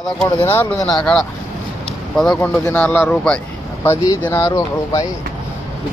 11 దినార్లు ఉంది నా కాడ. 11 దినార్ల రూపాయి, 10 దినారు ₹1.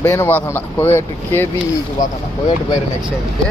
బయట పోతాడ కువైట్ కేబీకి పోతాడ, కువైట్ బైరన్ ఎక్స్చేంజ్కి.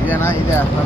ఇదేనా? ఇదే అట్లా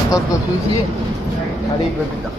ఎంతో చూసి అడిగి పంపిద్దాం.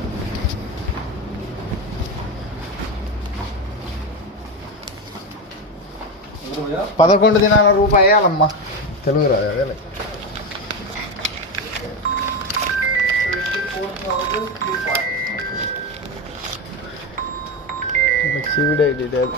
₹11 దినాల రూపాయి వేయాలమ్మా. తెలుగు రాదు అదే. सीवीडे डिटेल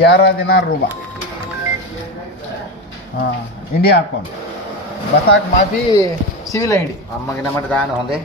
11 दिनार ₹. इंडिया अकाउंट बताक माफी सिविल ఐడి అమ్మకి నమ్మట దాని ఉంది.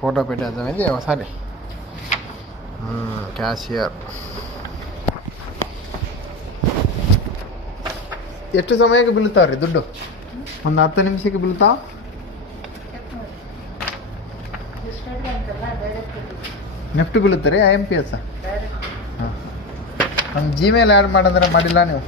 ఫోటో పెట్టేద్దాం ఇది ఒకసారి. ಕ್ಯಾಶಿಯರ್ ಎಷ್ಟು ಸಮಯಕ್ಕೆ ಬೀಳ್ತಾವ್ರಿ ದುಡ್ಡು? ಒಂದು 10 ನಿಮಿಷಕ್ಕೆ ಬೀಳ್ತಾ? ನೆಫ್ಟ್ ಬೀಳುತ್ತಾರೆ IMPS? ಹಾಂ, ನಮ್ಮ ಜಿಮೇಲ್ ಆ್ಯಡ್ ಮಾಡಿದ್ರೆ ಮಾಡಿಲ್ಲ ನೀವು?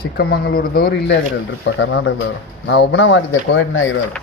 ಚಿಕ್ಕಮಂಗ್ಳೂರದವ್ರು ಇಲ್ಲೇ ಇದ್ರಲ್ರಿಪ್ಪ, ಕರ್ನಾಟಕದವರು. ನಾವು ಒಬ್ಬನ ಮಾಡಿದ್ದೆ, ಕೋವಿಡ್ನಾಗ ಇರೋರು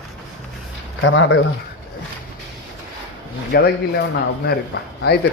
ಕರ್ನಾಟಕದವ್ರು. ಗದಗಿಲ್ಲ ನಾ ಒಬ್ಬನೇ ರೀಪ್ಪ. ಆಯ್ತು.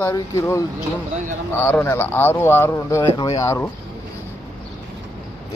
తారీఖు ఈరోజు జూన్ 6వ నెల 6/6/2026.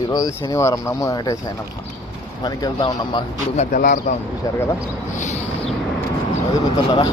ఈరోజు శనివారం. నమ్మ వెంకటేశ్ అయినమ్మ పనికి వెళ్తా ఉన్నామ్మా. ఇప్పుడు ఇంకా తెల్లారుతా ఉంది, చూశారు కదా. అది మిత్రులరా,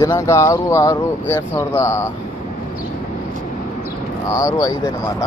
దినాంక 6/6/2006 అనమాట.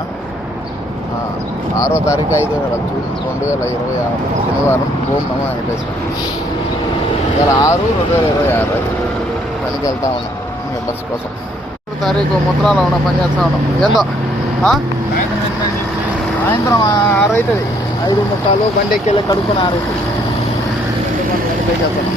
6వ తారీఖు 5వ నెల జూన్ 2026 శనివారం. ఓం నమో వెంకటేశ్వర. ఇవాళ 6/6/2026 పనికి వెళ్తా ఉన్నాం ఇంకా బస్సు కోసం. 6వ తారీఖు ముద్రాలో ఉన్న పని చేస్తా ఉన్నాం. ఏందో సాయంత్రం 6 అవుతుంది, 5:45 ಬಂಡೆ ಎಕ್ಕೆಲ್ಲ ಕಡುಕನ 6 అవుతుంది.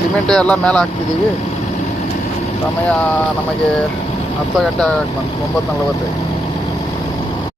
ಸಿಮೆಂಟ್ ಎಲ್ಲ ಮೇಲೆ ಹಾಕ್ತಿದ್ದೀವಿ. ಸಮಯ ನಮಗೆ 10 ಗಂಟೆ 9:40.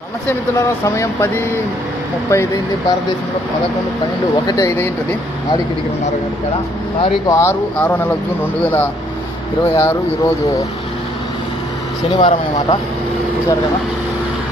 సమస్య మిత్రులారా, సమయం 10:35 అయింది. భారతదేశంలో 11, 12, 1, 5 అయింటుంది. ఆడికిడికి ఉన్నారు ఇక్కడ. తారీఖు 6వ నెల జూన్ 2026. ఈరోజు శనివారం అన్నమాట. చూసారు కదా,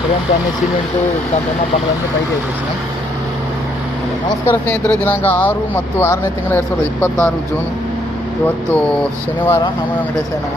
సిమెంట్ అన్ని సిమెంటు దాంట్లో బండ్లన్నీ పైకి వేసేసినాం. ನಮಸ್ಕಾರ ಸ್ನೇಹಿತರೆ, ದಿನಾಂಕ 6 ಮತ್ತು 6ನೇ ತಿಂಗಳ 2026 ಜೂನ್. ಇವತ್ತು ಶನಿವಾರ. ನಮ ವೆಂಕಟೇಶ ನಮ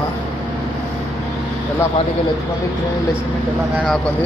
ಎಲ್ಲ ಪಾಟಿಗೆಲ್ಲ ಎತ್ಕೊಂಡು ಕ್ಲೀನಲ್ಲಿ ಸಿಮೆಂಟ್ ಎಲ್ಲ ಮ್ಯಾಗ ಹಾಕೊಂಡು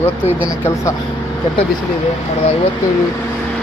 ಇವತ್ತು ಇದನ್ನು ಕೆಲಸ. ಕೆಟ್ಟ ಬಿಸಿಲಿದೆ ಮಾಡೋದು. ಇವತ್ತು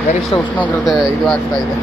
ಗರಿಷ್ಠ ಉಷ್ಣೋಗ್ರತೆ ಇದು ಆಗ್ತಾಯಿದೆ.